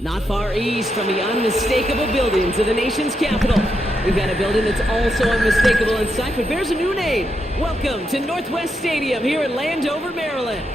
Not far east from the unmistakable buildings of the nation's capital, we've got a building that's also unmistakable in sight, but bears a new name. Welcome to Northwest Stadium here in Landover, Maryland.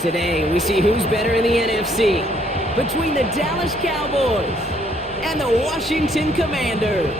Today, we see who's better in the NFC between the Dallas Cowboys and the Washington Commanders.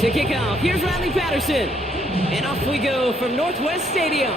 To kick off, here's Riley Patterson. And off we go from Northwest Stadium.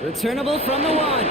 Returnable from the 1.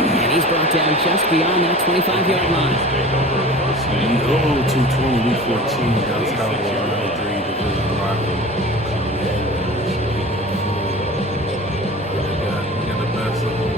And he's brought down just beyond that 25-yard line. Oh, 220, week 14, Dallas Cowboys, 93, division rival. We got the best of them.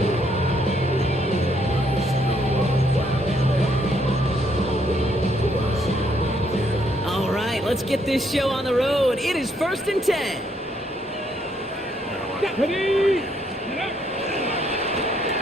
Let's get this show on the road. It is 1st and 10.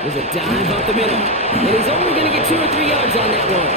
There's a dive up the middle. And he's only going to get 2 or 3 yards on that one.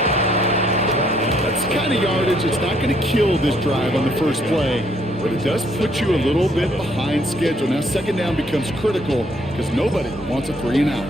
That's the kind of yardage that's not going to kill this drive on the first play. But it does put you a little bit behind schedule. Now second down becomes critical because nobody wants a 3 and out.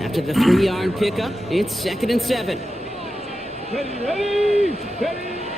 After the 3-yard pickup, it's 2nd and 7. Ready.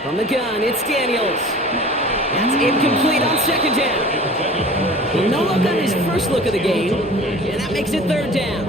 From the gun, it's Daniels. That's incomplete on 2nd down. No look on his first look of the game, and that makes it 3rd down.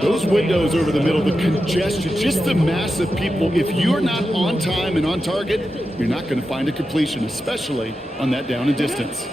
Those windows over the middle, the congestion, just the mass of people. If you're not on time and on target, you're not going to find a completion, especially on that down and distance.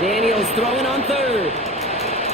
Daniels throwing on 3rd.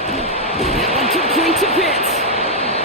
That one complete to Pitts.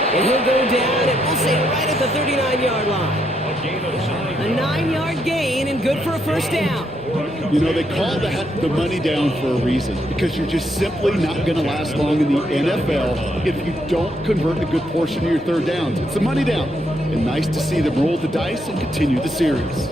And he'll go down, and we'll say right at the 39-yard line. A 9-yard gain and good for a 1st down. You know, they call that the money down for a reason, because you're just simply not going to last long in the NFL if you don't convert a good portion of your 3rd downs. It's the money down. And nice to see them roll the dice and continue the series.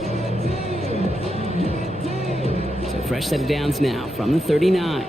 So fresh set of downs now from the 39.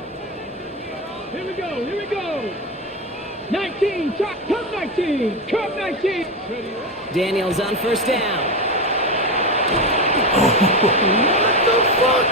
Here we go. 19, Cup 19. Daniels on 1st down. What the fuck?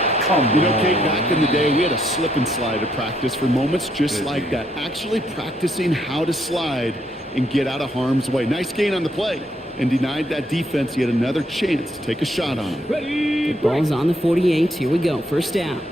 You know, Kate, back in the day, we had a slip and slide of practice for moments just like that. Actually practicing how to slide and get out of harm's way. Nice gain on the play, and denied that defense yet another chance to take a shot on him. The ball's on the 48. Here we go. 1st down.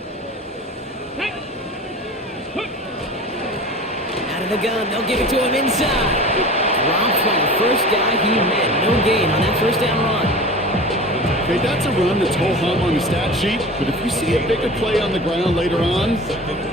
Out of the gun. They'll give it to him inside. Dropped by the first guy he met. No gain on that 1st down run. Okay, that's a run that's ho-hum on the stat sheet, but if you see a bigger play on the ground later on,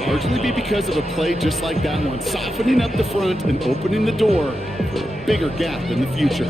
largely be because of a play just like that one, softening up the front and opening the door for a bigger gap in the future.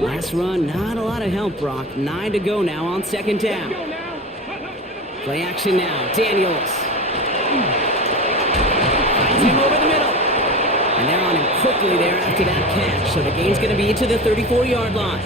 Last run, not a lot of help, Brock. 9 to go now on 2nd down. Play action now. Daniels. Finds him over the middle. And they're on him quickly there after that catch. So the gain's going to be to the 34-yard line.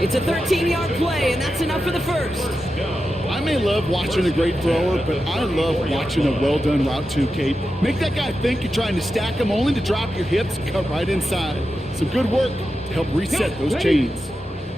It's a 13-yard play, and that's enough for the 1st. I may love watching a great thrower, but I love watching a well-done route too, Kate. Make that guy think you're trying to stack him, only to drop your hips and cut right inside. Some good work to help reset those chains.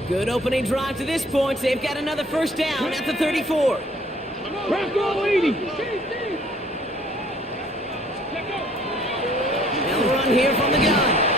Good opening drive to this point. They've got another 1st down at the 34. Bronco 80. They'll run here from the gun.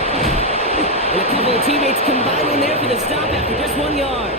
And a couple of teammates combining there for the stop after just 1 yard.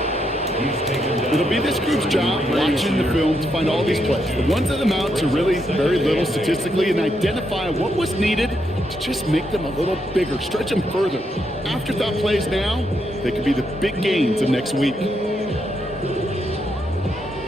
It'll be this group's job watching the film to find all these plays. The ones that amount to really very little statistically and identify what was needed to just make them a little bigger, stretch them further. Afterthought plays now, they could be the big gains of next week.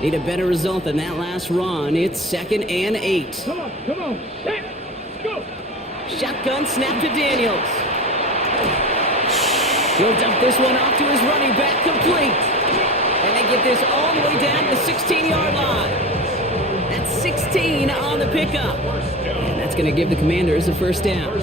Need a better result than that last run. It's 2nd and 8. Come on. Set. Go. Shotgun snap to Daniels. He'll dump this one off to his running back, complete. And they get this all the way down to the 16-yard line. That's 16 on the pickup. And that's going to give the Commanders a 1st down.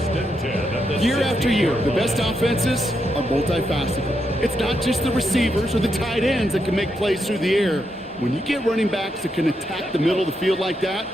Year after year, the best offenses are multifaceted. It's not just the receivers or the tight ends that can make plays through the air. When you get running backs that can attack the middle of the field like that,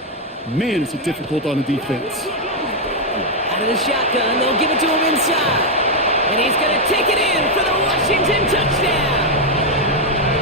man, is it difficult on the defense. Out of the shotgun, they'll give it to him inside. And he's going to take it in for the Washington touchdown.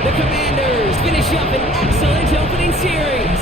The Commanders finish up an excellent opening series.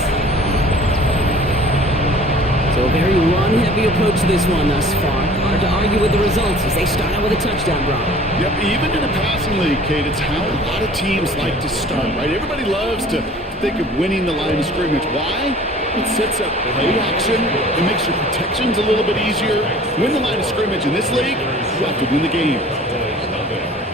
So a very run-heavy approach to this one thus far. Hard to argue with the results as they start out with a touchdown, Brock. Yep, even in a passing league, Kate, it's how a lot of teams like to start, right? Everybody loves to think of winning the line of scrimmage. Why? It sets up play action. It makes your protections a little bit easier. Win the line of scrimmage in this league, you have to win the game.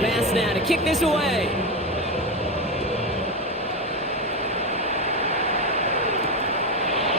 Pass now to kick this away.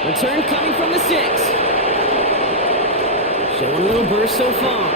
Return coming from the 6. Showing a little burst so far.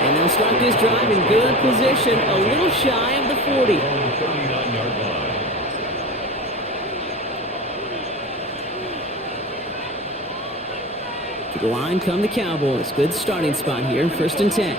And they'll start this drive in good position, a little shy of the 40. To the line come the Cowboys. Good starting spot here, 1st and 10.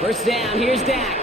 First down, here's Dak.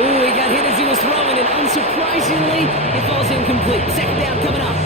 Ooh, he got hit as he was throwing, and unsurprisingly, he falls incomplete. 2nd down coming up.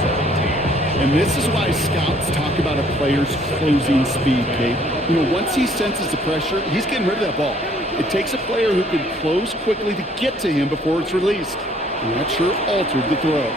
And this is why scouts talk about a player's closing speed, Kate. You know, once he senses the pressure, he's getting rid of that ball. It takes a player who can close quickly to get to him before it's released. And that sure altered the throw.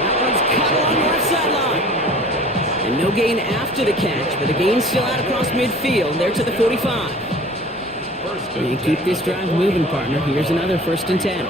That one's cut along the left sideline. And no gain after the catch, but a gain still out across midfield. They're to the 45. And keep this drive moving, partner. Here's another 1st and 10.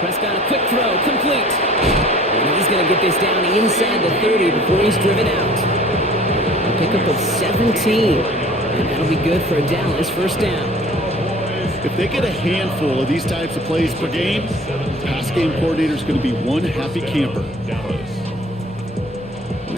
Prescott, a quick throw, complete. And he's going to get this down inside the 30 before he's driven out. A pickup of 17. And that'll be good for a Dallas 1st down. If they get a handful of these types of plays per game, pass game coordinator is going to be one happy camper.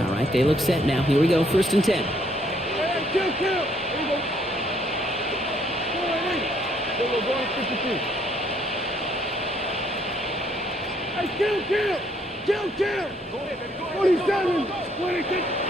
All right, they look set now. Here we go, 1st and 10.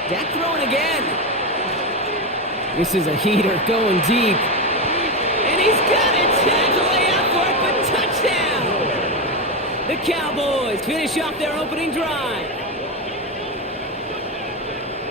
Dak throwing again. This is a heater going deep. And he's got it. Time to lay out for it, but touchdown. The Cowboys finish off their opening drive.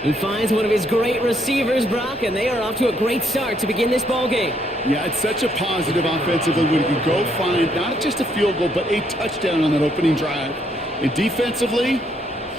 He finds one of his great receivers, Brock, and they are off to a great start to begin this ball game. Yeah, it's such a positive offensively when you go find not just a field goal, but a touchdown on that opening drive. And defensively,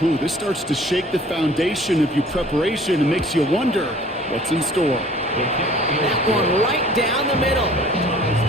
this starts to shake the foundation of your preparation and makes you wonder what's in store. That one right down the middle.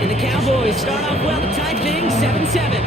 And the Cowboys start off well to tie things 7-7.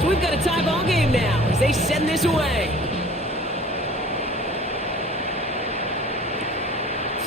So we've got a tie ball game now as they send this away.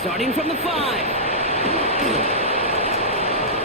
Starting from the 5.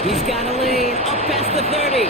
He's got a lane up past the 30.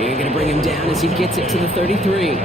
You're going to bring him down as he gets it to the 33.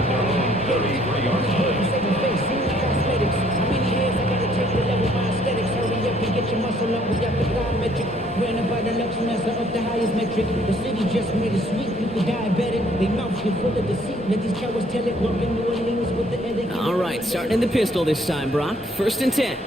All right, starting in the pistol this time, Brock. 1st and 10.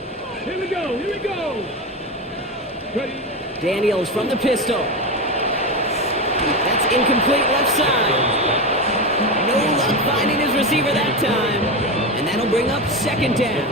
Here we go, here we go. Ready? Daniels from the pistol. That's incomplete left side. No luck finding his receiver that time. And that'll bring up 2nd down.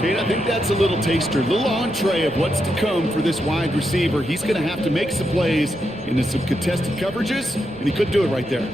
Kate, I think that's a little taster, a little entree of what's to come for this wide receiver. He's going to have to make some plays into some contested coverages, and he couldn't do it right there.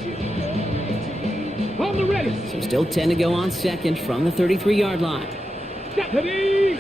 On the ready. So still 10 to go on 2nd from the 33-yard line. Ready.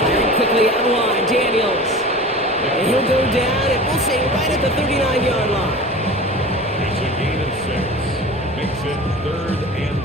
Very quickly out of line, Daniels. And he'll go down, and we'll say right at the 39-yard line. It's a gain of 6. Makes it 3rd and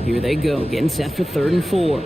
4. Here they go, getting set for 3rd and 4.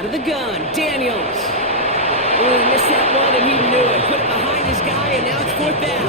Out of the gun, Daniels. Oh, he missed that one, and he knew it. Put it behind his guy, and now it's 4th down.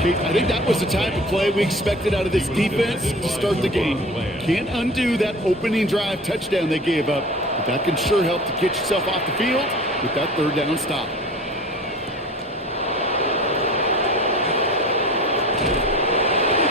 Kate, I think that was the type of play we expected out of this defense to start the game. Can't undo that opening drive touchdown they gave up, but that can sure help to get yourself off the field with that 3rd down stop.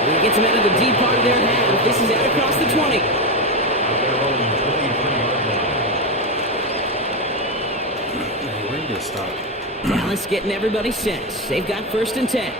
He gets him out of the deep part of their half. This is out across the 20. Where did it stop? Dallas getting everybody set. They've got 1st and 10.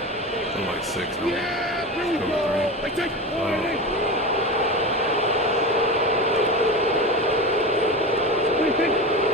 I'm like 6. No.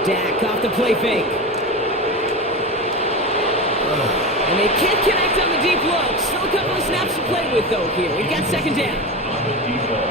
Dak off the play fake. And they can't connect on the deep low. Still a couple of snaps to play with, though, here. We've got 2nd down.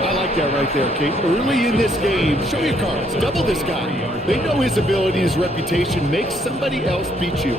I like that right there, Kate. Early in this game, show your cards. Double this guy. They know his ability, his reputation. Make somebody else beat you.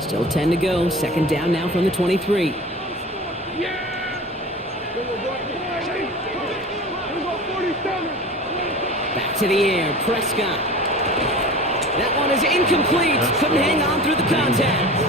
Still 10 to go. 2nd down now from the 23. Back to the air. Prescott. That one is incomplete. Couldn't hang on through the contact.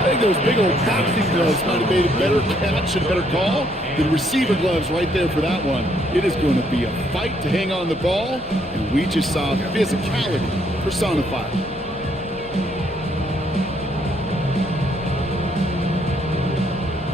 I think those big old boxing gloves might have made a better catch and a better call than receiver gloves right there for that one. It is going to be a fight to hang on the ball, and we just saw physicality personified.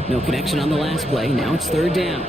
No connection on the last play. Now it's 3rd down.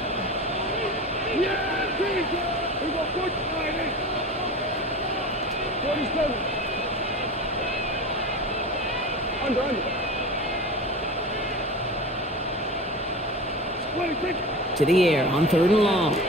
To the air on 3rd and long. He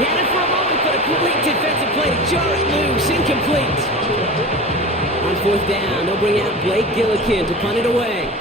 had it for a moment, but a complete defensive play to jar it loose. Incomplete. On 4th down, they'll bring out Blake Gillikin to punt it away.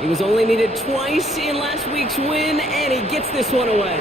He was only needed twice in last week's win, and he gets this one away.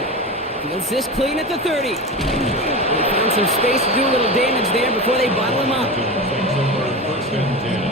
Feels this clean at the 30. He found some space to do a little damage there before they bottle him up. 1st and 10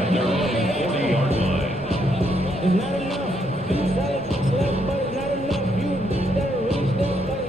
at their own 40-yard line.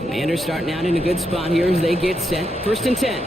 Commanders starting out in a good spot here as they get set. 1st and 10.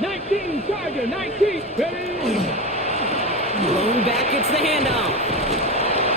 19, Tiger, 19. Blown back gets the handoff.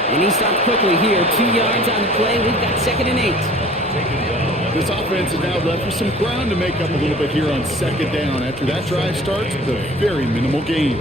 And he stopped quickly here. 2 yards on the play. We've got 2nd and 8. This offense is now left with some ground to make up a little bit here on 2nd down. After that drive starts with a very minimal gain.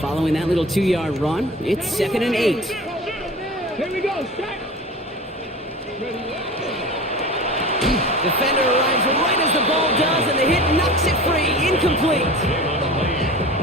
Following that little 2-yard run, it's 2nd and 8. Here we go, set. Defender arrives right as the ball does, and the hit knocks it free. Incomplete.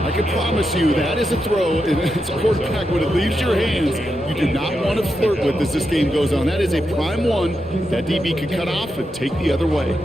I can promise you that is a throw, and it's a quarterback when it leaves your hands, you do not want to flirt with as this game goes on. That is a prime one that DB could cut off and take the other way.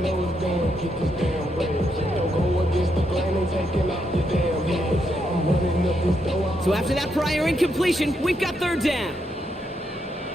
So after that prior incompletion, we've got 3rd down.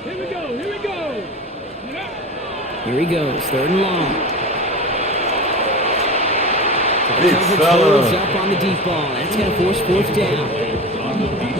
Here we go, here we go. Here he goes, 3rd and long. Big Throws fella. up on the deep ball. That's going to force 4th down.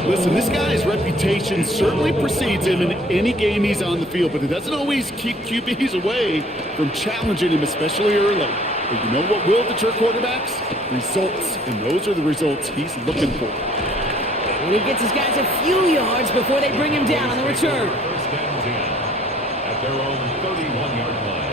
Listen, this guy's reputation certainly precedes him in any game he's on the field, but it doesn't always keep QBs away from challenging him, especially early. But you know what will deter quarterbacks? Results, and those are the results he's looking for. And he gets his guys a few yards before they bring him down on the return. 1st and 10 at their own 31-yard line.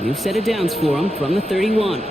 New set of downs for him from the 31.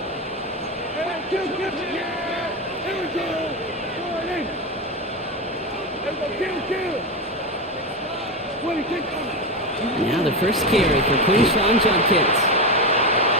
Now the first carry for Quinshawn Judkins.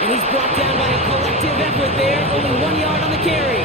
And he's brought down by a collective effort there. Only 1 yard on the carry.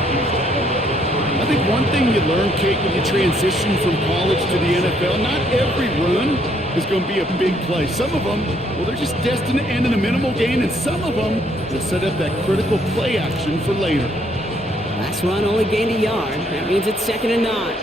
I think one thing you learn, Kate, when you transition from college to the NFL, not every run is going to be a big play. Some of them, well, they're just destined to end in a minimal gain, and some of them will set up that critical play action for later. Last run only gained a yard. That means it's 2nd and 9.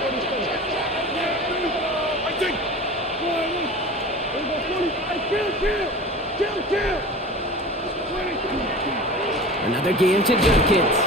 Another game to Jenkins.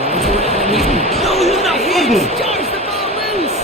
Rolls around and he jars the ball loose.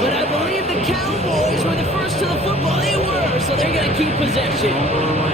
But I believe the Cowboys were the first to the football. They were, so they're going to keep possession.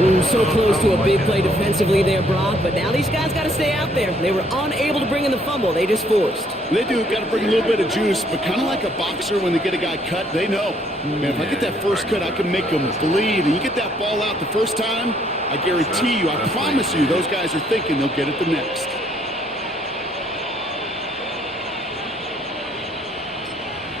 Ooh, so close to a big play defensively there, Brock. But now these guys got to stay out there. They were unable to bring in the fumble. They just forced. They do got to bring a little bit of juice, but kind of like a boxer when they get a guy cut, they know, man, if I get that first cut, I can make them bleed. And you get that ball out the first time, I guarantee you, I promise you, those guys are thinking they'll get it the next.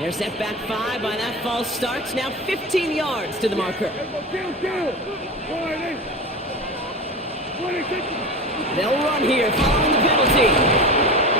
There's that back 5 by that false starts. Now 15 yards to the marker. They'll run here following the penalty.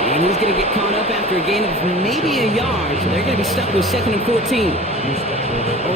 And he's going to get caught up after a gain of maybe a yard. So they're going to be stuck with 2nd and 14.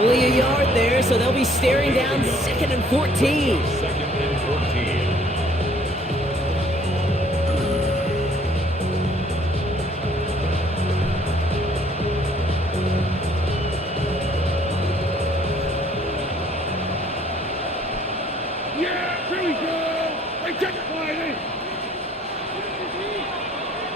Only a yard there, so they'll be staring down 2nd and 14. 2nd and 14.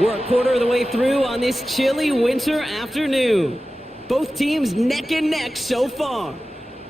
We're a quarter of the way through on this chilly winter afternoon. Both teams neck and neck so far.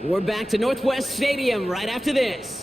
We're back to Northwest Stadium right after this.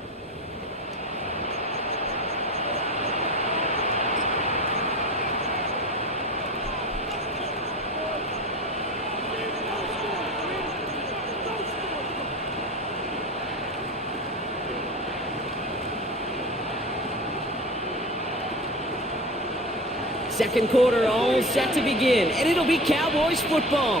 Second quarter all set to begin, and it'll be Cowboys football.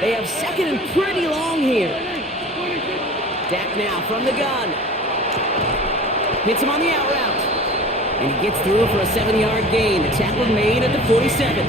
They have 2nd and pretty long here. Dak now from the gun. Hits him on the out route. And he gets through for a 7-yard gain. The tackle made at the 47.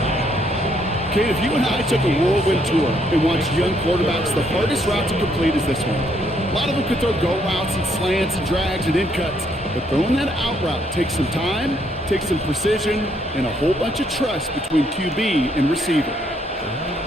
Kate, if you and I took a whirlwind tour and watched young quarterbacks, the hardest route to complete is this one. A lot of them could throw go routes and slants and drags and in cuts, but throwing that out route takes some time, takes some precision, and a whole bunch of trust between QB and receiver.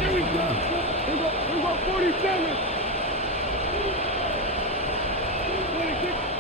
Here we go. We go 47.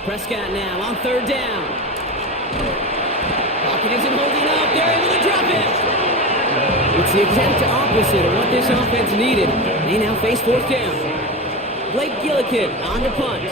Prescott now on 3rd down. Pocket isn't holding up. They're able to drop it. It's the exact opposite of what this offense needed. They now face 4th down. Blake Gillikin on the punt.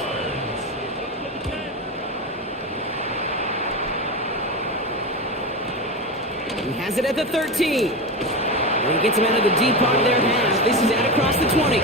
He has it at the 13. And he gets him out of the deep part of their half. This is out across the 20.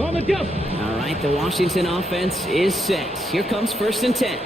On the jump. All right, the Washington offense is set. Here comes 1st and 10.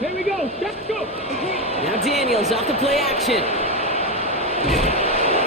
Here we go. Let's go. Now Daniels off the play action.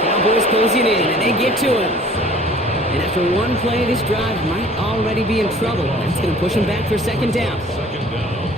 Cowboys closing in, and they get to him. And after one play, this drive might already be in trouble. That's going to push him back for 2nd down.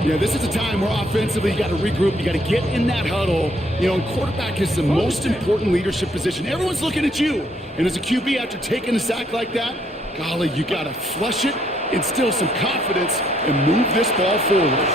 Yeah, this is a time where offensively you got to regroup. You got to get in that huddle. You know, and quarterback is the most important leadership position. Everyone's looking at you. And as a QB, after taking a sack like that, golly, you got to flush it, instill some confidence, and move this ball forward.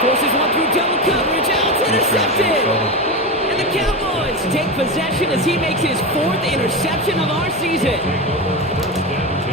Forces one through double coverage. Out, it's intercepted. And the Cowboys take possession as he makes his 4th interception of our season.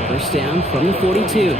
1st down from the 42.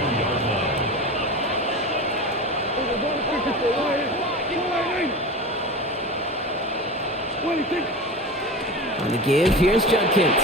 On the give, here's Judkins.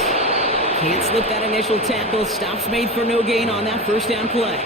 Can't slip that initial tackle. Stops made for no gain on that 1st down play.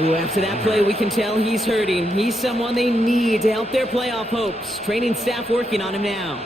Ooh, after that play, we can tell he's hurting. He's someone they need to help their playoff hopes. Training staff working on him now.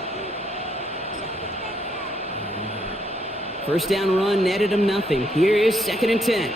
1st down run netted him nothing. Here is 2nd and 10.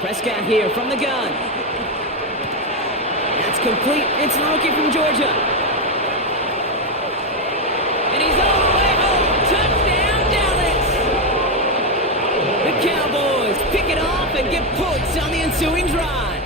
Prescott here from the gun. That's complete. It's the rookie from Georgia. And he's all the way home. Touchdown, Dallas. The Cowboys pick it off and get Points on the ensuing drive.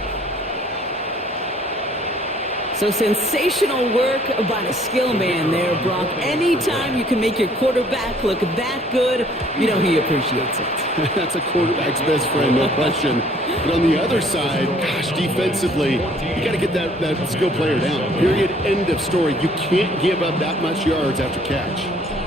So sensational work by the skill man there, Brock. Anytime you can make your quarterback look that good, you know he appreciates it. That's a quarterback's best friend, no question. But on the other side, gosh, defensively, you got to get that skill player down. Period. End of story. You can't give up that much yards after catch.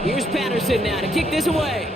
Here's Patterson now to kick this away.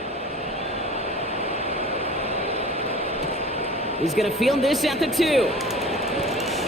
He's going to field this at the 2.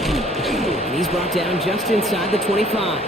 And he's brought down just inside the 25.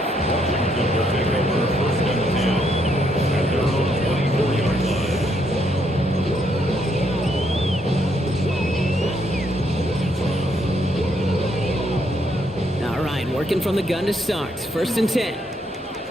All right, working from the gun to start. 1st and 10.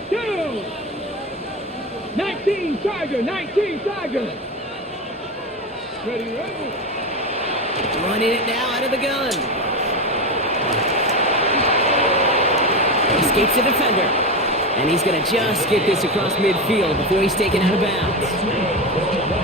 Go! 19 Tiger, 19 Tiger. Ready, ready. Running it now out of the gun. Escapes the defender. And he's going to just get this across midfield before he's taken out of bounds.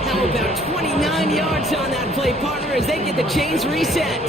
How about 29 yards on that play, partner, as they get the chains reset.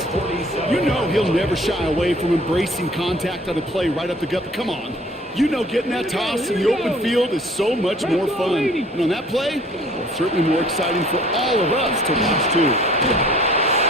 You know he'll never shy away from embracing contact on a play right up the gut. But come on. You know getting that toss in the open field is so much more fun. And on that play, well, certainly more exciting for all of us to watch, too.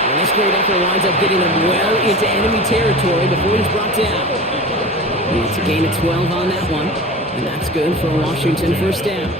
And this great effort winds up getting him well into enemy territory before he's brought down. And it's a gain of 12 on that one. And that's good for a Washington 1st down.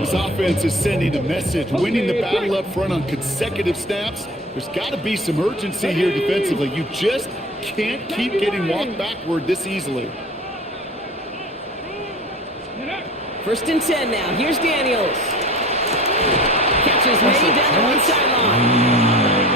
This offense is sending a message, winning the battle up front on consecutive snaps. There's got to be some urgency here defensively. You just can't keep getting walked backward this easily. 1st and 10 now. Here's Daniels. Catches made down the one sideline.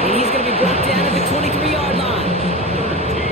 And he's going to be brought down at the 23-yard line.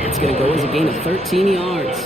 That's going to go as a gain of 13 yards.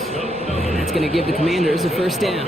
And that's going to give the Commanders a 1st down.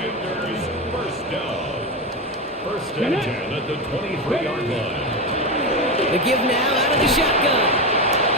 1st and 10 at the 23-yard line. The give now out of the shotgun.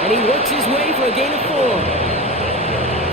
And he works his way for a gain of 4.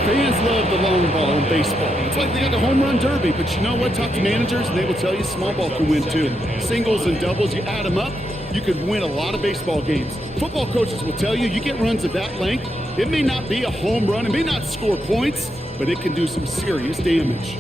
Fans love the long ball in baseball. It's like they got the home run derby, but you know what? Talk to managers, and they will tell you small ball can win too. Singles and doubles, you add them up, you could win a lot of baseball games. Football coaches will tell you, you get runs of that length, it may not be a home run, it may not score points, but it can do some serious damage.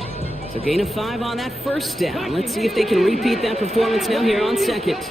So gain of 5 on that 1st down. Let's see if they can repeat that performance now here on 2nd.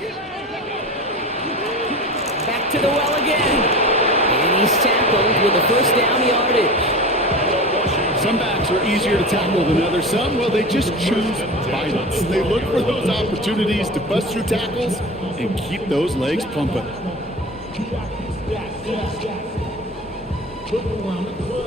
Back to the well again. And he's tackled with the 1st down yardage. Some backs are easier to tackle than others. Some, well, they just choose violence. They look for those opportunities to bust through tackles and keep those legs pumping.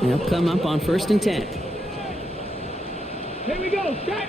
They'll come up on 1st and 10. Here we go, set.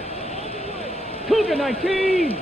Cougar 19.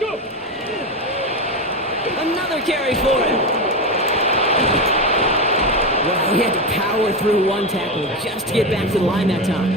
Go. Another carry for him. Well, he had to power through one tackle just to get back to the line that time.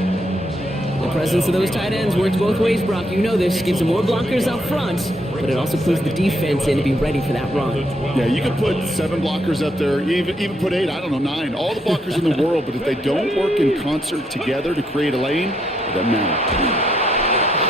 The presence of those tight ends works both ways, Brock. You know this. Gives them more blockers up front, but it also puts the defense in to be ready for that run. Yeah, you could put 7 blockers up there, even put 8, I don't know, 9. All the blockers in the world, but if they don't work in concert together to create a lane, it doesn't matter.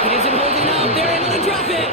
It isn't holding up. They're able to drop it.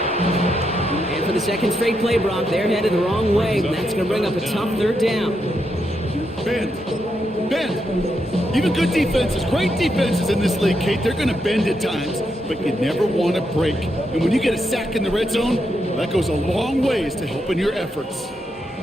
And for the 2nd straight play, Brock, they're headed the wrong way. And that's going to bring up a tough 3rd down. Bend. Even good defenses, great defenses in this league, Kate, they're going to bend at times, but you never want to break. And when you get a sack in the red zone, that goes a long ways to helping your efforts.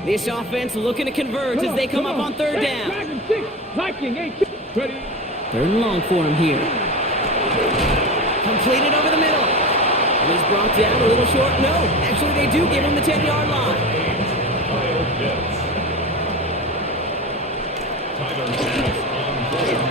This offense looking to convert as they come up on 3rd down. 3rd and long for him here. Completed over the middle. And he's brought down a little short. No, actually they do give him the 10-yard line.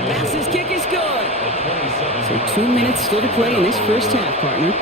Mass's kick is good. So 2 minutes still to play in this 1st half, partner.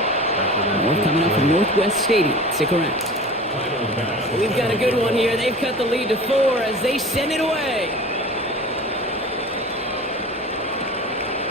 More coming up from Northwest Stadium. Stick around. We've got a good one here. They've cut the lead to 4 as they send it away.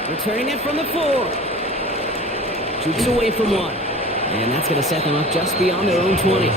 Returning it from the 4. Jukes away from 1. And that's going to set them up just beyond their own 20.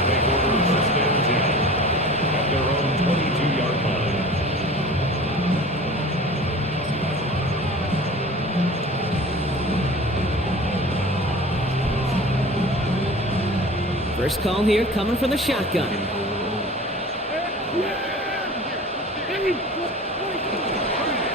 First call here coming from the shotgun.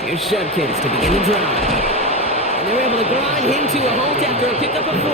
Here's Judkins to begin the drive. And they're able to grind him to a halt after a pickup of 4.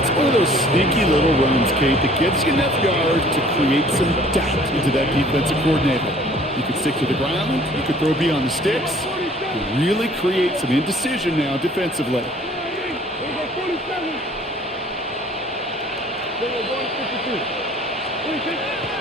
It's one of those sneaky little runs, Kate, that gets you enough yards to create some doubt into that defensive coordinator. You could stick to the ground, you could throw beyond the sticks, and really create some indecision now defensively.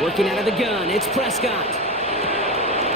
Working out of the gun, it's Prescott.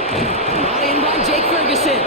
Brought in by Jake Ferguson.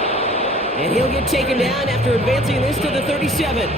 And he'll get taken down after advancing this to the 37.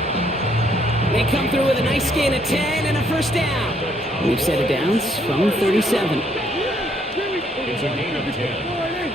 They come through with a nice gain of 10 and a first down. We've set it downs from 37. It's a gain of 10.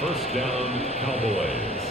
First down, Cowboys.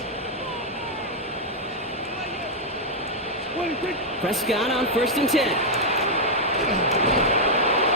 Prescott on 1st and 10.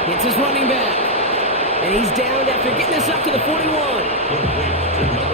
Hits his running back. And he's downed after getting this up to the 41.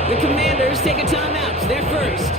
The Commanders take a timeout. They're first.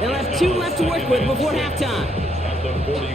They'll have 2 left to work with before halftime.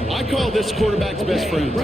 I call this quarterback's best friend.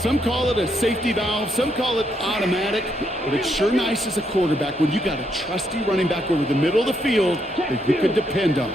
Some call it a safety valve, some call it automatic, but it's sure nice as a quarterback when you got a trusty running back over the middle of the field that you could depend on.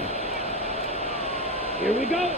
Here we go.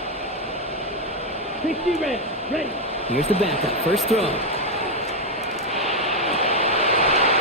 60 ready. Here's the backup. First throw.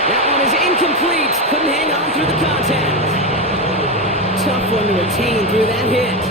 That one is incomplete. Couldn't hang on through the contact. Tough one to retain through that hit.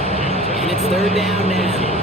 And it's 3rd down now.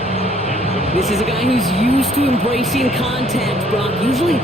This is a guy who's used to embracing contact, Brock. Usually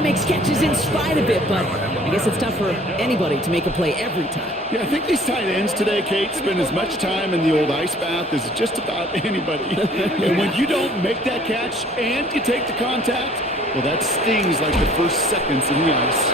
makes catches in spite of it, but I guess it's tough for anybody to make a play every time. Yeah, I think these tight ends today, Kate, spend as much time in the old ice bath as just about anybody. And when you don't make that catch and you take the contact, well, that stings like the first seconds in the ice.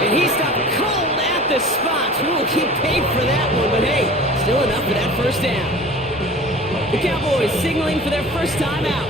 And he stopped cold at the spot. We'll keep paid for that one, but hey, still enough for that first down. The Cowboys signaling for their first time out.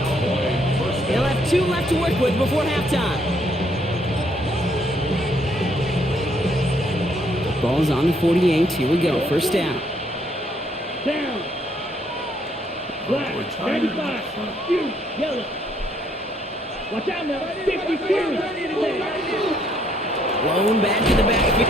They'll have 2 left to work with before halftime. The ball's on the 48. Here we go. First down. Down. Black. 95. You. Yellow. Watch out now. 52. Blown back in the backfield.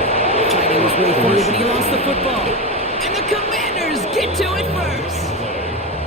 Fighting his way through, but he lost the football. And the Commanders get to it first.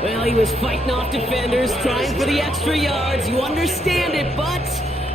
Well, he was fighting off defenders, trying for the extra yards. You understand it, but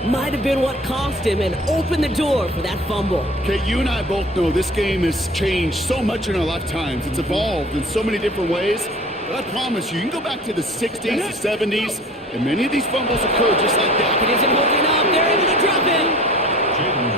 might have been what cost him and opened the door for that fumble. Kate, you and I both know this game has changed so much in our lifetimes. It's evolved in so many different ways. But I promise you can go back to the 60s, the 70s, and many of these fumbles occur just like that. It isn't holding up. They're able to drop him.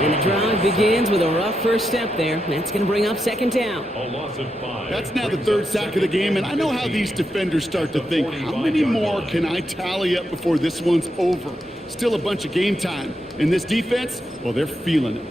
And the drive begins with a rough first step there. That's going to bring up 2nd down. A loss of 5. That's now the 3rd sack of the game, and I know how these defenders start to think, how many more can I tally up before this one's over? Still a bunch of game time. And this defense, well, they're feeling it.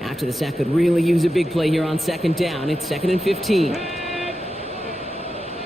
After the sack could really use a big play here on 2nd down. It's 2nd and 15.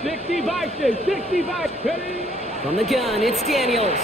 65. 65. Ready. From the gun, it's Daniels.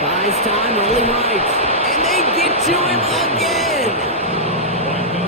Buys time, rolling right. And they get to him again.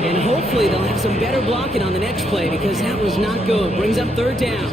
And hopefully they'll have some better blocking on the next play because that was not good. Brings up 3rd down.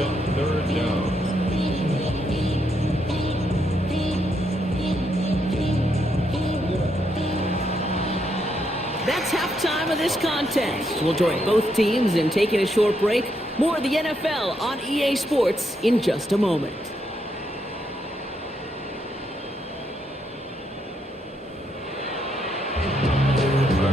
That's halftime of this contest. We'll join both teams in taking a short break. More of the NFL on EA Sports in just a moment.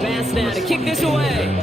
Pass now to kick this away. I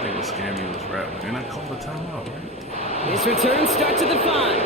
think what scared me was right. But then I called the timeout, right? This return starts at the 5.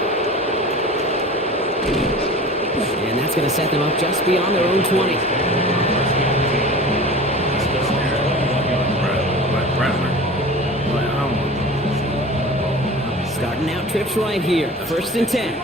And that's going to set them up just beyond their own 20. Starting out trips right here. 1st and 10.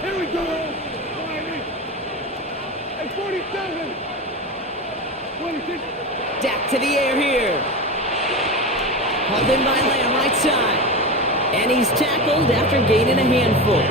Here we go. 47. 26. Dak to the air here. Hauled in by Lamb, right side. And he's tackled after gaining a handful.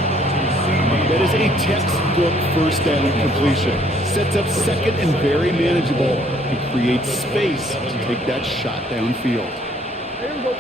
That is a textbook first down completion. Sets up 2nd and very manageable and creates space to take that shot downfield. Here we go.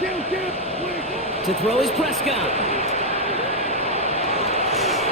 To throw is Prescott.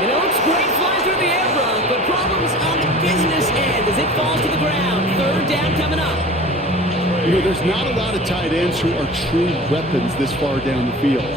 And it looks great flying through the air, Brock, but problems on the business end as it falls to the ground. Third down coming up. You know, there's not a lot of tight ends who are true weapons this far down the field.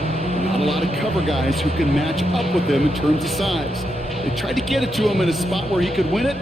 Not a lot of cover guys who can match up with them in terms of size. They tried to get it to him in a spot where he could win it.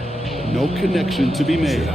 No connection to be made.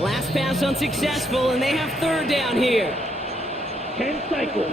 Last pass unsuccessful, and they have third down here. 10 cycles.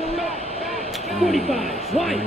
45. Wide.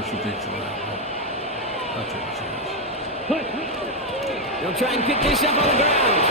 They'll try and pick this up on the ground.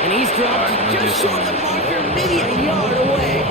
And he's dropped just short of the marker, maybe a yard away.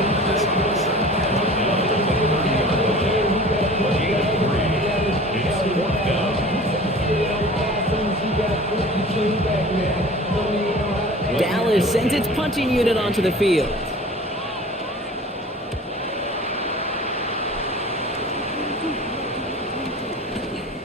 Dallas sends its punting unit onto the field.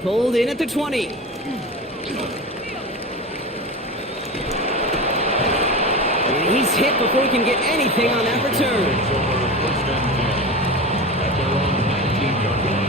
Pulled in at the 20. And he's hit before he can get anything on that return. First and 10 at their own 19-yard line.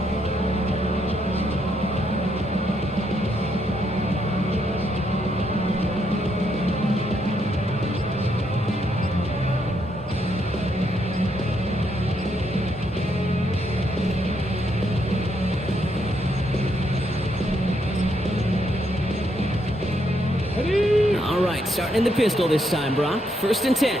All right, starting in the pistol this time, Brock. First and 10.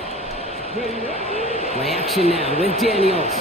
Play action now with Daniels.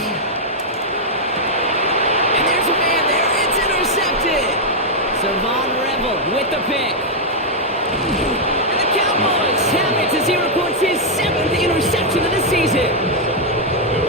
And there's a man there. It's intercepted. Savon Revel with the pick. And the Cowboys have it as he records his 7th interception of the season.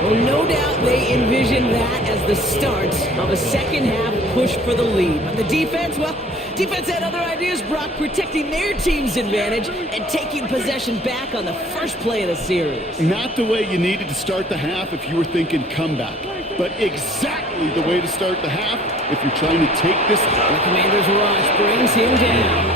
Well, no doubt they envisioned that as the start of a second-half push for the lead. But the defense, well, defense had other ideas, Brock, protecting their team's advantage and taking possession back on the first play of the series. Not the way you needed to start the half if you were thinking comeback, but exactly the way to start the half if you're trying to take this. The Commander's rush brings him down.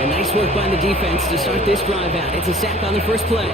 And nice work by the defense to start this drive out. It's a sack on the first play.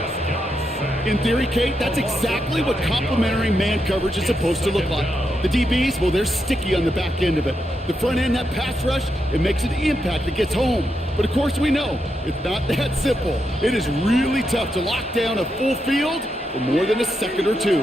In theory, Kate, that's exactly what complementary man coverage is supposed to look like. The DBs, well, they're sticky on the back end of it. The front end, that pass rush, it makes it the impact that gets home. But of course we know, it's not that simple. It is really tough to lock down a full field for more than a second or two.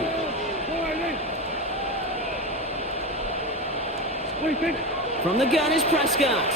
From the gun is Prescott.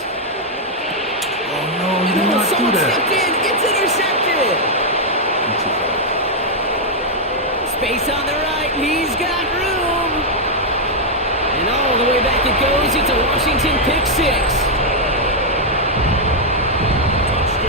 Oh no, he did not do Someone that. stepped in. It's intercepted. Space on the right. He's got room. And all the way back it goes. It's a Washington pick six.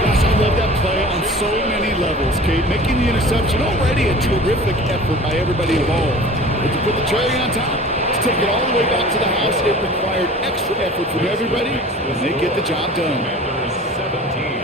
Gosh, I love that play on so many levels, Kate. Making the interception already a terrific effort by everybody involved. But to put the cherry on top, to take it all the way back to the house, it required extra effort from everybody, and they get the job done. Commanders 17,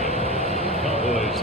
Cowboys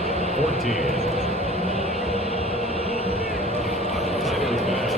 14.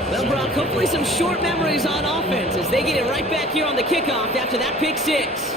Well, Brock, hopefully some short memories on offense as they get it right back here on the kickoff after that pick six.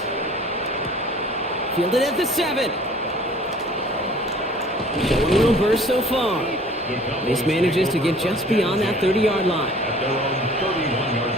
Fielded at the 7. Showing a little burst so far. This manages to get just beyond that 30-yard line. At their own 31-yard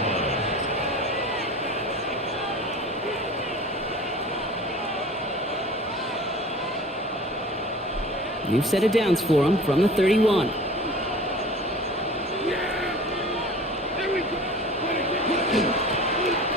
line. New set of downs for him from the 31.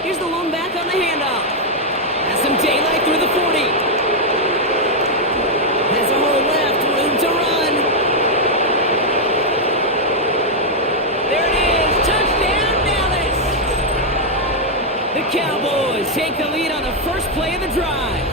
Here's the lone back on the handoff. Has some daylight through the 40. Has a hole left, room to run. There it is, touchdown Dallas! The Cowboys take the lead on the first play of the drive.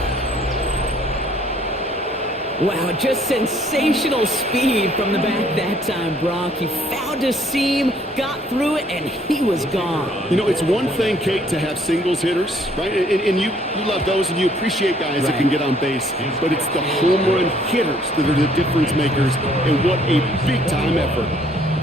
Wow, just sensational speed from the back that time, Brock. He found a seam, got through it, and he was gone. You know, it's one thing, Kate, to have singles hitters, right? And you love those, and you appreciate guys that can get on base. But it's the home run hitters that are the difference makers, and what a big-time effort.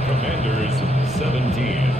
Commanders 17.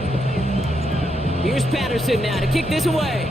Here's Patterson now to kick this away.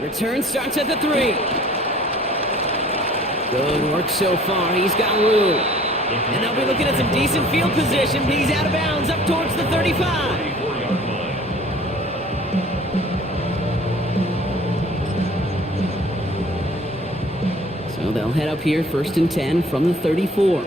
Return starts at the 3. Good work so far. He's got room. And they'll be looking at some decent field position. He's out of bounds up towards the 35. So they'll head up here, 1st and 10 from the 34.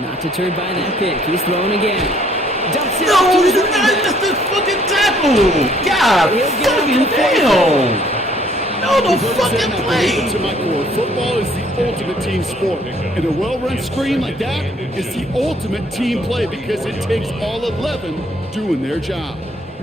Not deterred by that pick. He's throwing again. Dumps it No, to you the got the fucking tackle. God, fucking damn. No, the fucking play. To my core, football is the ultimate team sport. And a well-run screen like that is the ultimate team play because it takes all 11 doing their job.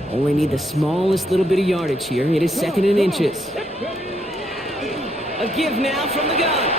Only need the smallest little bit of yardage here. It is 2nd and inches. A give now from the gun.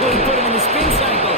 Oh, he put him in the spin cycle.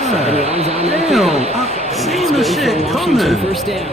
7 yards on that Damn, I seen the shit coming. First down.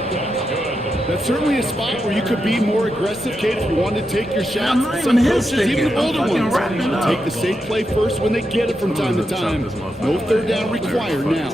That's certainly a spot where you could be more aggressive, Kate, if you wanted to take your shots. I'm not Some even coaches, hit even the sticking. older I'm fucking ones, wrapping will up. take the safe play first when they get it from time to time. No third down required now.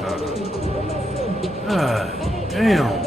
Damn.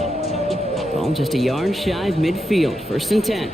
Ball just a yard shy of midfield. 1st and 10.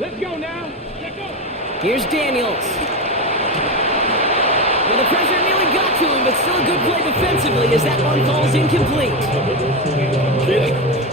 Let's go now. Let's go. Here's Daniels. Well, the pressure nearly got to him, but still a good play defensively as that one falls incomplete.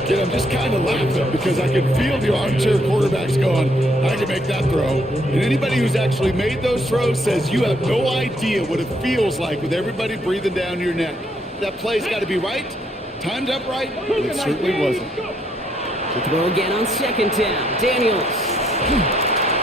Kid, I'm just kind of laughing because I can feel the armchair quarterbacks going, I can make that throw. And anybody who's actually made those throws says you have no idea what it feels like with everybody breathing down your neck. That play's got to be right, timed up right, but it certainly wasn't. The throw again on 2nd down. Daniels.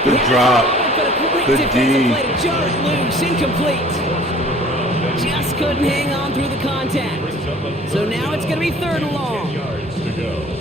Good drop. Good D. Play to jar it loose, incomplete. Just couldn't hang on through the contact. So now it's going to be 3rd and long.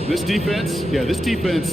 This defense,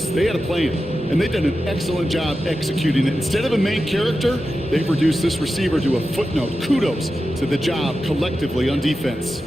they had a plan, and they've done an excellent job executing it. Instead of a main character, they've reduced this receiver to a footnote. Kudos to the job collectively on defense.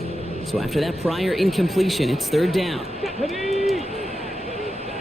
So after that prior incompletion, it's 3rd down.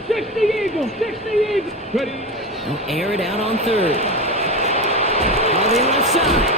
60 Eagles, 60 Eagles. Ready. They'll air it out on 3rd. On the left side.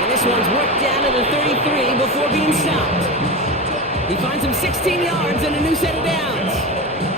And this one's worked down to the 33 before being stopped. He finds him 16 yards and a new set of downs.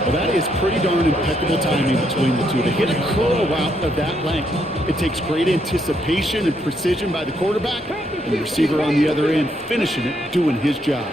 Well, that is pretty darn impeccable timing between the two. To hit a curl route of that length, it takes great anticipation and precision by the quarterback, and the receiver on the other end finishing it, doing his job.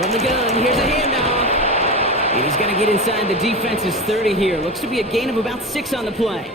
From the gun, here's a handoff. And he's going to get inside the defense's 30 here. Looks to be a gain of about 6 on the play.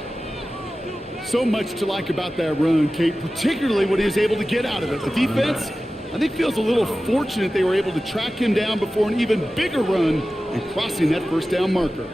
So much to like about that run, Kate, particularly what he was able to get out of it. The defense, I think, feels a little fortunate they were able to track him down before an even bigger run and crossing that 1st down marker.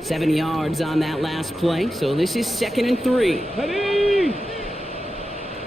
7 yards on that last play, so this is 2nd and 3. Ready.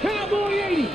Cowboy 80.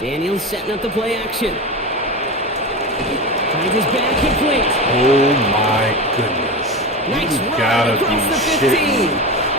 Daniels setting up the play action. Finds his back complete. Oh my goodness. Nice You run gotta across be the 15. shitting.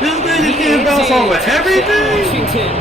This nigga can't bounce over everything. Washington.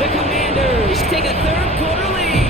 The Commanders take a 3rd quarter lead.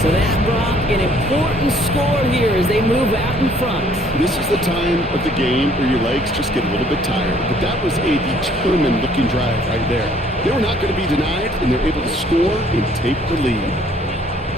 So that brought an important score here as they move out in front. This is the time of the game where your legs just get a little bit tired, but that was a determined looking drive right there. They were not going to be denied, and they're able to score and take the lead.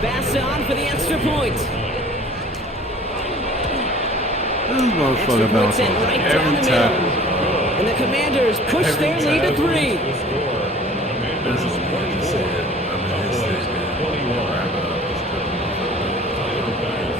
Pass on for the extra point. This motherfucker bounce over Right down every the middle. time. And the Commanders push their lead to 3. This is what he said.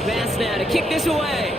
Pass now to kick this away.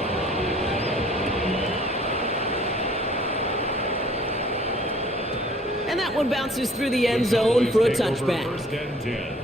And that one bounces through the end zone for a touchback. 1st and 10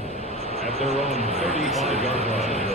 at their own 35-yard line.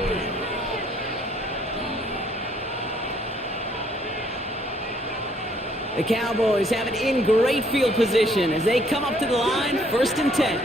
The Cowboys have it in great field position as they come up to the line, 1st and 10.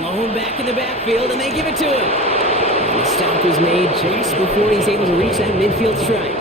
Blown back in the backfield, and they give it to him. The stop was made just before he's able to reach that midfield strike.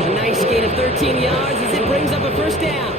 A nice gain of 13 yards as it brings up a first down.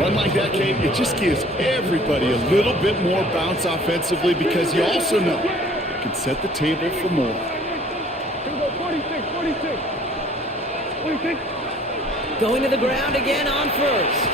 One like that, Kate, it just gives everybody a little bit more bounce offensively because you also know you can set the table for more. 46. Going to the ground again on first.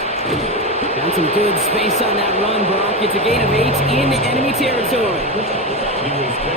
Found some good space on that run, Brock. It's a gain of 8 in enemy territory.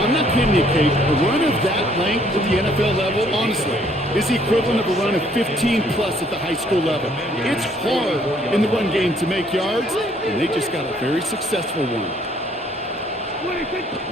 I'm not kidding you, Kate. A run of that length at the NFL level, honestly, is the equivalent of a run of 15-plus at the high school level. It's hard in the run game to make yards, and they just got a very successful one.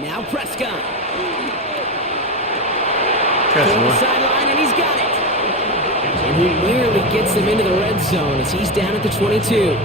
Now Prescott. Catch On the one. sideline, and he's got it. And he nearly gets them into the red zone as he's down at the 22.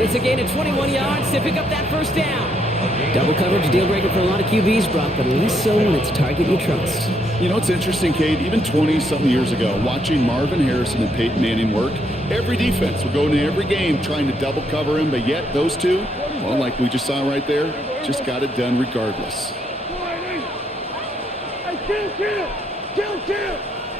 It's a gain of 21 yards to pick up that first down. Double coverage, a deal breaker for a lot of QBs, Brock, but less so when it's a target you trust. You know, it's interesting, Kate, even 20-something years ago, watching Marvin Harrison and Peyton Manning work, every defense would go into every game trying to double cover him, but yet those two, well, like we just saw right there, just got it done regardless.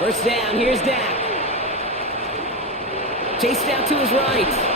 First down, here's Dak. Chased out to his right.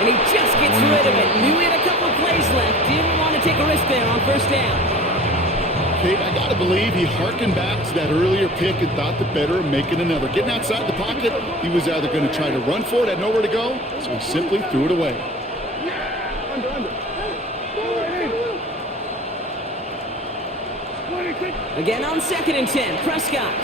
And he just gets rid of it. Knew he had a couple of plays left. Didn't want to take a risk there on first down. Kate, I got to believe he harkened back to that earlier pick and thought the better of making another. Getting outside the pocket, he was either going to try to run for it, had nowhere to go, so he simply threw it away. Again on 2nd and 10, Prescott.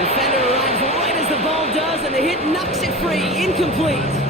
Defender arrives right as the ball does, and the hit knocks it free. Incomplete.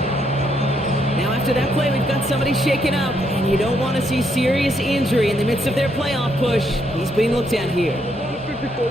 Now after that play, we've got somebody shaken up, and you don't want to see serious injury in the midst of their playoff push. He's being looked at here.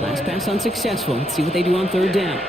Last pass unsuccessful. Let's see what they do on 3rd down.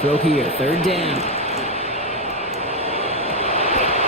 Throw here, 3rd down.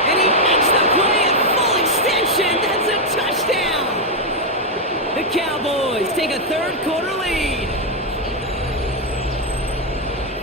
And he makes the play at full extension. That's a touchdown. The Cowboys take a 3rd quarter lead.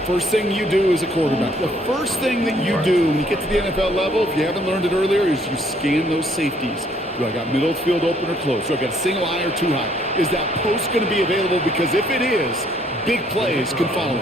First thing you do as a quarterback, the first thing that you do when you get to the NFL level, if you haven't learned it earlier, is you scan those safeties. Do I got middle field open or close? Do I got a single high or two high? Is that post going to be available? Because if it is, big plays can follow.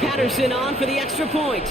Patterson on for the extra point.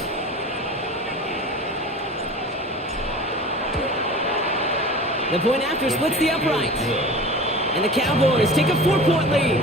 The point after splits the upright. And the Cowboys take a 4-point lead.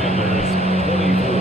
Commanders 24.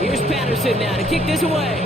Here's Patterson now to kick this away.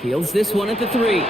Fields this one at the 3.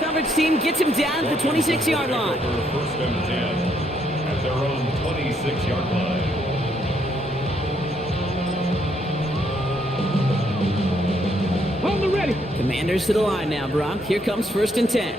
Coverage team gets him down at the 26-yard line. First and 10 at their own 26-yard line. On the ready. Commanders to the line now, Brock. Here comes 1st and 10.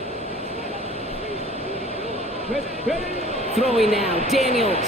Ready. Throwing now, Daniels.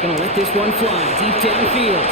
Gonna let this one fly deep downfield.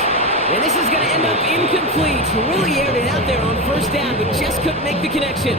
And this is gonna end up incomplete. Really aired it out there on 1st down, but just couldn't make the connection.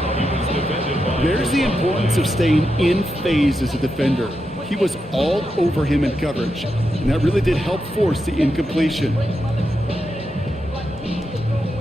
There's the importance of staying in phase as a defender. He was all over him in coverage, and that really did help force the incompletion.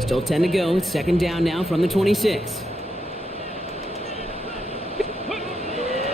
Still 10 to go. It's 2nd down now from the 26.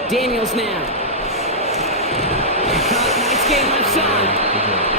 Daniels now. Nice game left side.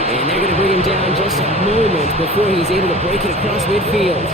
And they're going to bring him down just a moment before he's able to break it across midfield.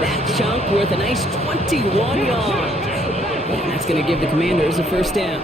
That chunk worth a nice 21 yards. And that's going to give the Commanders a 1st down.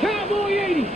Cowboy 80.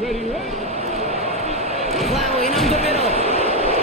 Ready. Plowing up the middle.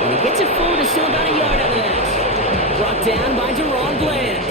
And he gets it forward to still about a yard out of that. Brought down by Deron Bland.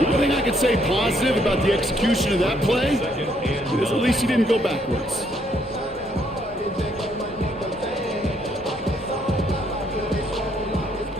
The only thing I could say positive about the execution of that play is at least he didn't go backwards.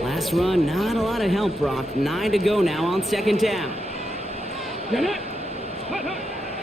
Last run, not a lot of help, Brock. 9 to go now on 2nd down.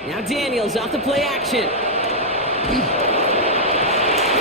Now Daniels off the play action.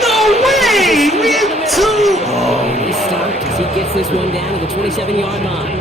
No way! Hey, we had two. And he stopped as he gets this one down to the 27-yard line.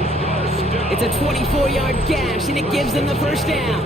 It's a 24-yard gash, and it gives them the first down.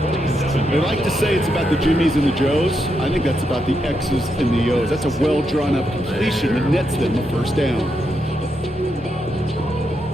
They like to say it's about the Jimmies and the Joes. I think that's about the X's and the O's. That's a well-drawn-up completion that nets them a first down.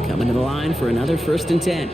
Coming to the line for another 1st and 10.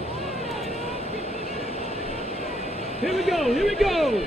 Here we go, here we go.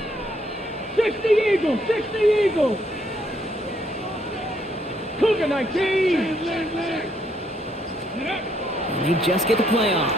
60 Eagles, 60 Eagles. Cougar 19. And they just get the play off.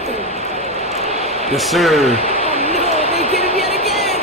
Yes, sir. Oh no, they get him yet again!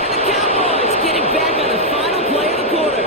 And the Cowboys get him back on the final play of the quarter.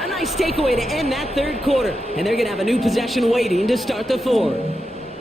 A nice takeaway to end that 3rd quarter. And they're going to have a new possession waiting to start the 4th.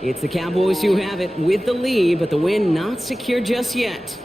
It's the Cowboys who have it with the lead, but the win not secure just yet.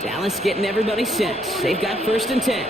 Dallas getting everybody set. They've got 1st and 10.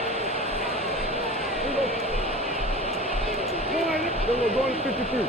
We're going to 53.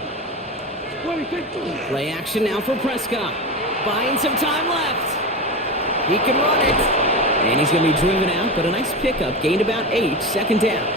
26. Play action now for Prescott. Buying some time left. He can run it. And he's going to be driven out, but a nice pickup. Gained about 8, 2nd down.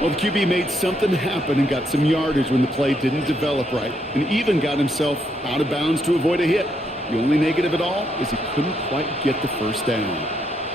Well, the QB made something happen and got some yardage when the play didn't develop right, and even got himself out of bounds to avoid a hit. The only negative at all is he couldn't quite get the first down.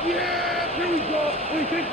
Yeah, here we go. 26.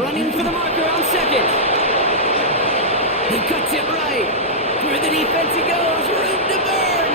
Running for the marker on 2nd. He cuts it right. Through the defense he goes. Room to burn.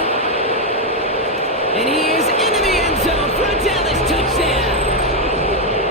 And he is into the end zone for a Dallas touchdown.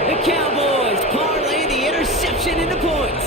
The Cowboys parlay the interception into points.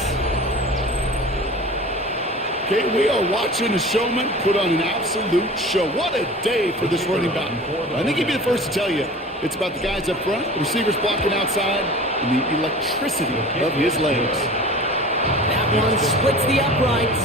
Okay, we are watching a showman put on an absolute show. What a day for this running back. I think he'd be the first to tell you it's about the guys up front, the receivers blocking outside, and the electricity of his legs. That one splits the uprights.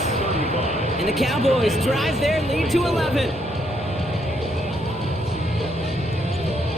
And the Cowboys drive their lead to 11.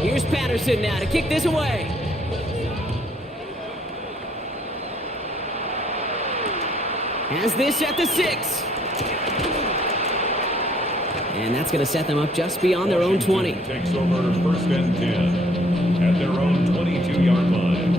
Here's Patterson now to kick this away. Has this at the 6. And that's going to set them up just beyond their own 20. Takes over 1st and 10 at their own 22-yard line.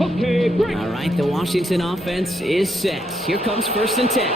Okay, break. All right, the Washington offense is set. Here comes 1st and 10.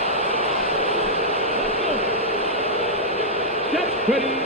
Set, ready.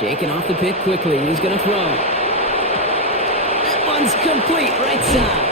Shaking off the pick quickly. He's going to throw. That one's complete right side.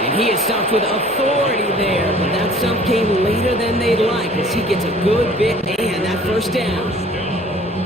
And he is stopped with authority there. But that stop came later than they'd like as he gets a good bit and that first down.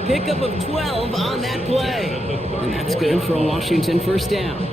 Pickup of 12 on that play. And that's good for a Washington first down.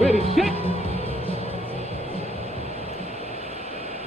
Ready, set.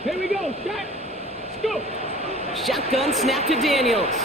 Here we go, set. Let's go. Shotgun snap to Daniels.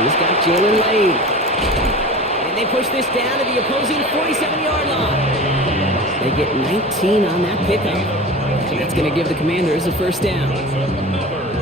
He's got Jalen Lane. And they push this down to the opposing 47-yard line. They get 19 on that pickup. And that's going to give the Commanders a first down.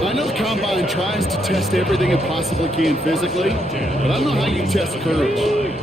I know the Combine tries to test everything it possibly can physically, but I don't know how you test courage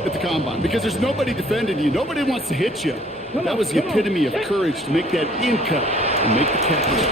at the Combine because there's nobody defending you. Nobody wants to hit you. But that was the epitome of courage to make that in cut and make the catch.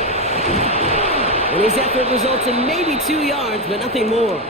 And his effort results in maybe 2 yards, but nothing more.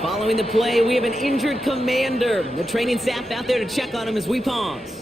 Following the play, we have an injured commander. The training staff out there to check on him as we pause.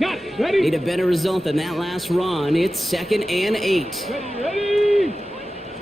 Got it, ready. Need a better result than that last run. It's 2nd and 8. Ready,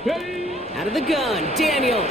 ready. Out of the gun, Daniels.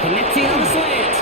Connecting on the slant.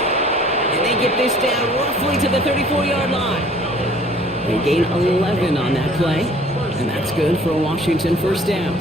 And they get this down roughly to the 34-yard line. They gain 11 on that play. And that's good for a Washington first down.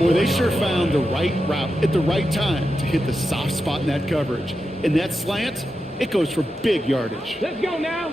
Boy, they sure found the right route at the right time to hit the soft spot in that coverage. And that slant, it goes for big yardage. Let's go now.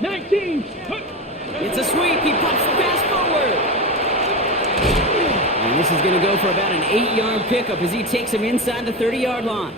19. It's a sweep. He pops the pass forward. And this is going to go for about an 8-yard pickup as he takes him inside the 30-yard line.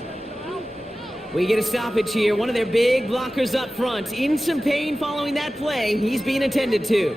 We get a stoppage here. One of their big blockers up front. In some pain following that play. He's being attended to.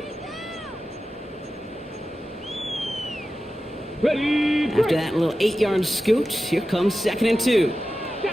Ready, break. After that little 8-yard scoot, here comes 2nd and 2.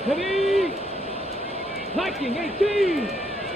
Ready. Liking 18.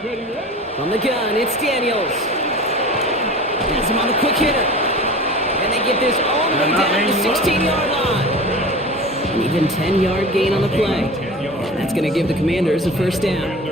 Ready, ready. From the gun, it's Daniels. Has him on the quick hitter. And they get this all the way down to the 16-yard line. An even 10-yard gain on the play. And that's going to give the Commanders a first down.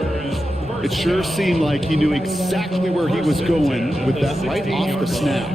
It sure seemed like he knew exactly where he was going with that right off the snap.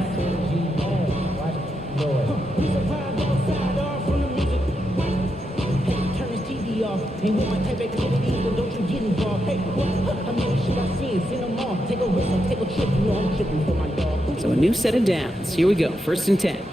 So a new set of downs. Here we go. 1st and 10.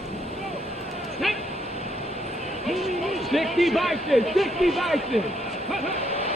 60 Bison, 60 Bison.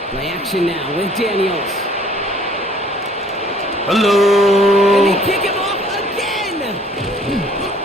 Play action now with Daniels. Hello. And they kick him off again.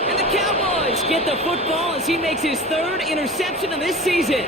And the Cowboys get the football as he makes his 3rd interception of this season.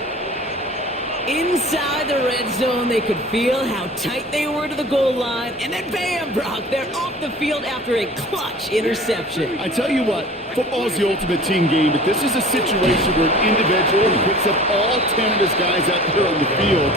Inside the red zone, they could feel how tight they were to the goal line. And then bam, Brock, they're off the field after a clutch interception. I tell you what, football is the ultimate team game, but this is a situation where an individual picks up all 10 of his guys out there on the field.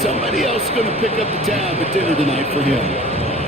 Somebody else is going to pick up the tab at dinner tonight for him.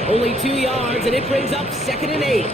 Only 2 yards, and it brings up 2nd and 8.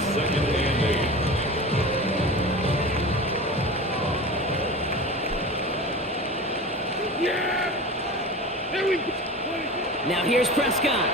Now here's Prescott.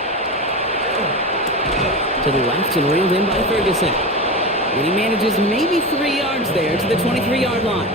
To the left and reeled in by Ferguson. And he manages maybe 3 yards there to the 23-yard line.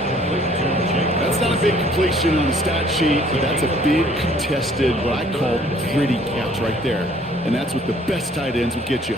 That's not a big completion on the stat sheet, but that's a big contested, what I call gritty catch right there. And that's what the best tight ends will get you.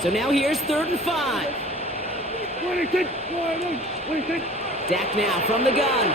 So now here's 3rd and 5. 26, 26. Dak now from the gun.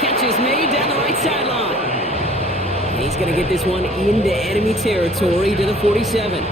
Catch is made down the right sideline. And he's going to get this one into enemy territory to the 47.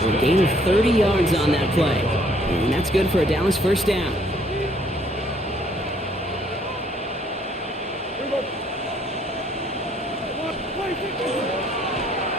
So a gain of 30 yards on that play. And that's good for a Dallas first down.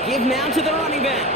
Give now to the running back.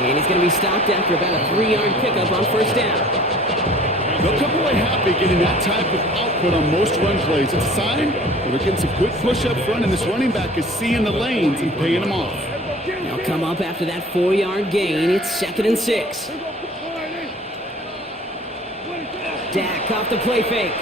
And he's going to be stopped after about a 3-yard pickup on first down. They'll come away happy getting that type of output on most run plays. It's a sign that they're getting some quick push up front, and this running back is seeing the lanes and paying them off. They'll come up after that 4-yard gain. It's 2nd and 6. Dak off the play fake.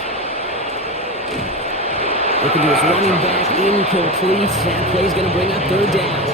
Looking to his running back, incomplete. That play's going to bring up 3rd down.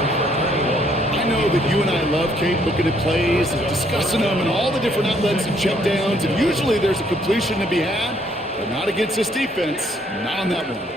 I know that you and I love, Kate, looking at plays and discussing them and all the different outlets and check downs, and usually there's a completion to be had, but not against this defense. Not on that one.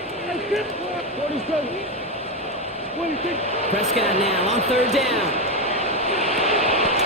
Prescott now on 3rd down.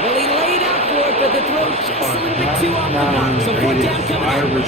Well, he laid out for it, but the throw just a little bit too off the mark. So 4th down coming up.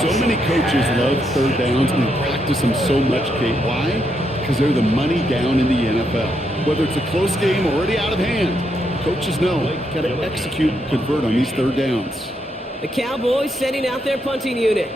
So many coaches love 3rd downs and they practice them so much, Kate. Why? Because they're the money down in the NFL. Whether it's a close game or already out of hand, coaches know got to execute and convert on these 3rd downs. The Cowboys sending out their punting unit,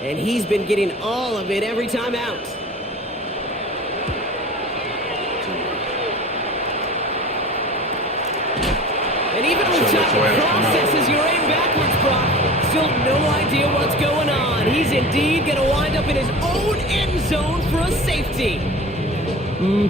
and he's been getting all of it every time out. And even when Tucker processes your aim backwards, Brock, still no idea what's going on. He's indeed going to wind up in his own end zone for a safety.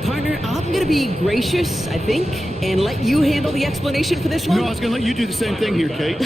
Partner, I'm going to be gracious, I think, and let you handle the explanation for this one. No, I was going to let you do the same thing here, Kate.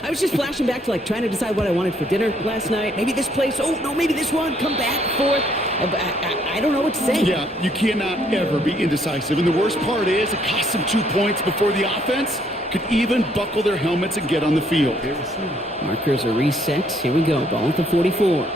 I was just flashing back to, like, trying to decide what I wanted for dinner last night. Maybe this place. Oh, no, maybe this one. Come back, forth. I don't know what to say. Yeah, you cannot ever be indecisive. And the worst part is it costs them 2 points before the offense could even buckle their helmets and get on the field. Markers are reset. Here we go. Ball at the 44.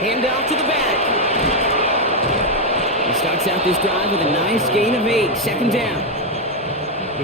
Hand off to the back. He starts out this drive with a nice gain of 8. 2nd down.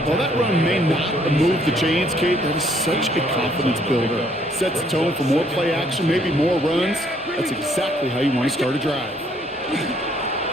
While that run may not move the chains, Kate, that is such a confidence builder. Sets the tone for more play action, maybe more runs. That's exactly how you want to start a drive.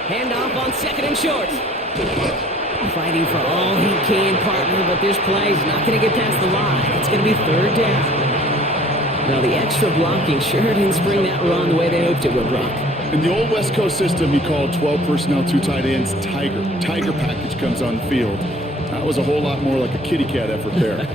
Hand off on 2nd and short. Fighting for all he can, partner, but this play is not going to get past the line. It's going to be 3rd down. Now, the extra blocking sure didn't spring that run the way they hoped it would, Brock. In the old West Coast system, he called 12 personnel, 2 tight ends, Tiger. Tiger package comes on the field. That was a whole lot more like a kitty cat effort there.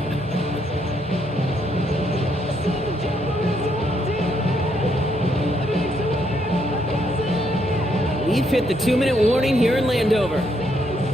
We've hit the 2-minute warning here in Landover.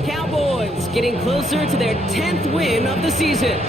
Cowboys getting closer to their 10th win of the season.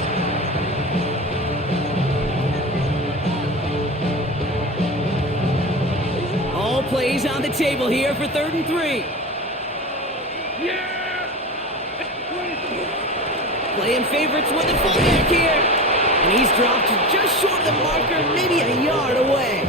All plays on the table here for 3rd and 3. Playing favorites with the fullback here. And he's dropped just short of the marker, maybe a yard away.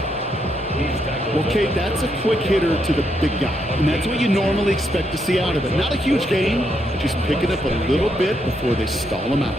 Well, Kate, that's a quick hitter to the big guy, and that's what you normally expect to see out of it. Not a huge gain, just picking up a little bit before they stall him out.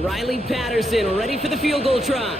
Riley Patterson ready for the field goal try.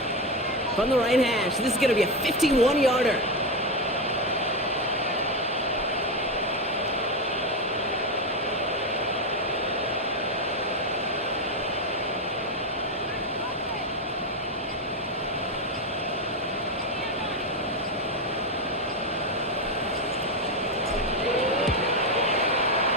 From the right hash, this is going to be a 51-yarder.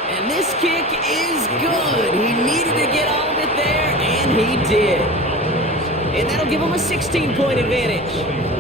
And this kick is good. He needed to get all of it there, and he did. And that'll give him a 16-point advantage.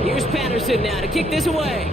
Here's Patterson now to kick this away.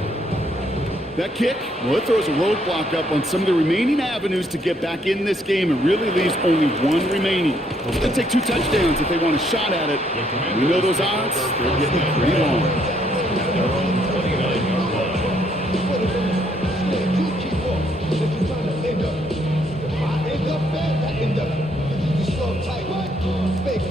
That kick, well, it throws a roadblock up on some of the remaining avenues to get back in this game and really leaves only one remaining. It's going to take 2 touchdowns if they want a shot at it. We know those odds, they're getting pretty long.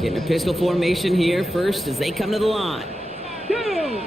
Getting a pistol formation here first as they come to the line. 2,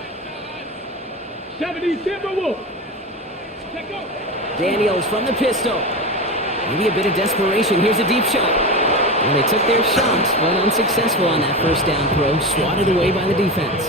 70 Timberwolves. Check go. Daniels from the pistol. Maybe a bit of desperation. Here's a deep shot. Well, they took their shots, but unsuccessful on that first down throw. Swatted away by the defense.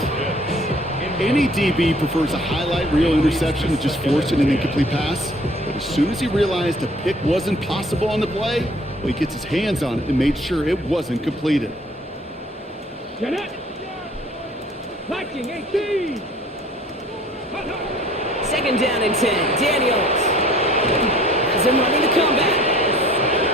Any DB prefers a highlight reel interception to just forcing an incomplete pass. But as soon as he realized a pick wasn't possible on the play, well, he gets his hands on it and made sure it wasn't completed. Get it. Liking 18. Second down and 10. Daniels has him running the comeback.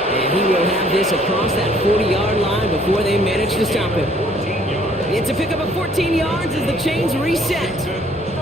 And he will have this across that 40-yard line before they manage to stop him. It's a pickup of 14 yards as the chains reset.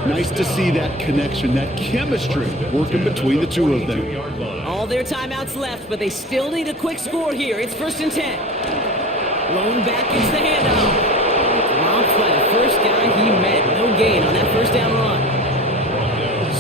Nice to see that connection, that chemistry working between the two of them. All their timeouts left, but they still need a quick score here. It's 1st and 10. Blown back into the handoff. Dropped by the first guy he met. No gain on that first down run.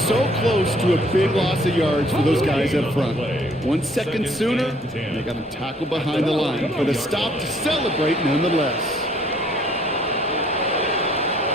So close to a big loss of yards for those guys up front. 1 second sooner, and they got him tackled behind the line. But a stop to celebrate nonetheless.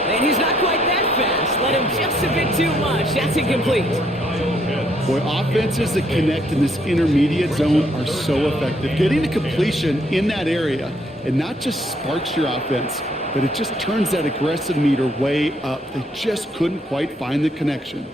And he's not quite that fast. Let him just a bit too much. That's incomplete. Boy, offenses that connect in this intermediate zone are so effective. Getting a completion in that area, and not just sparks your offense, but it just turns that aggressive meter way up. They just couldn't quite find the connection.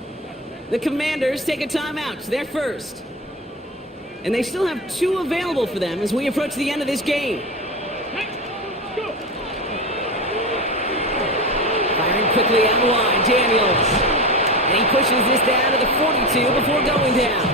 The Commanders take a timeout. They're first. And they still have 2 available for them as we approach the end of this game. Firing quickly out wide, Daniels. And he pushes this down to the 42 before going down.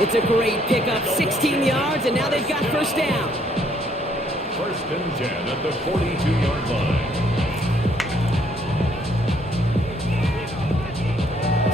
It's a great pickup, 16 yards, and now they've got first down. 1st and 10 at the 42-yard line.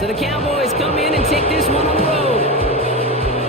So the Cowboys come in and take this one on the road.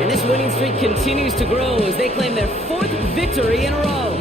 And this winning streak continues to grow as they claim their 4th victory in a row.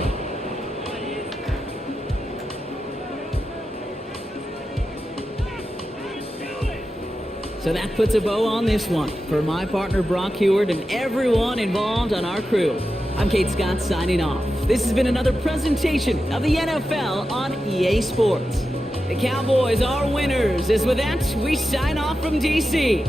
So that puts a bow on this one. For my partner Brock Heward and everyone involved on our crew, I'm Kate Scott signing off. This has been another presentation of the NFL on EA Sports. The Cowboys are winners. As with that, we sign off from D.C.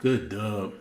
Good dub.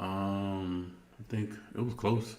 I think it was close.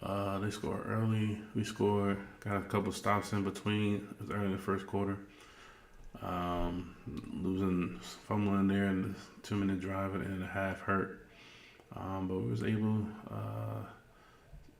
They scored early. We scored. Got a couple stops in between. It was early in the first quarter. Losing, fumbling there in the 2-minute drive at the end of the half hurt. But we was able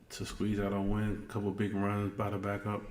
to squeeze out a win. A couple big runs by the backup.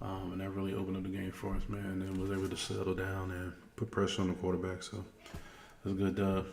And that really opened up the game for us, man. And then was able to settle down and put pressure on the quarterback. So it was a good dub.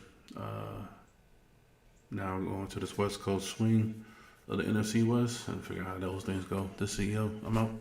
Now we're going to this West Coast swing of the NFC West and figure out how those things go. This CEO, I'm out.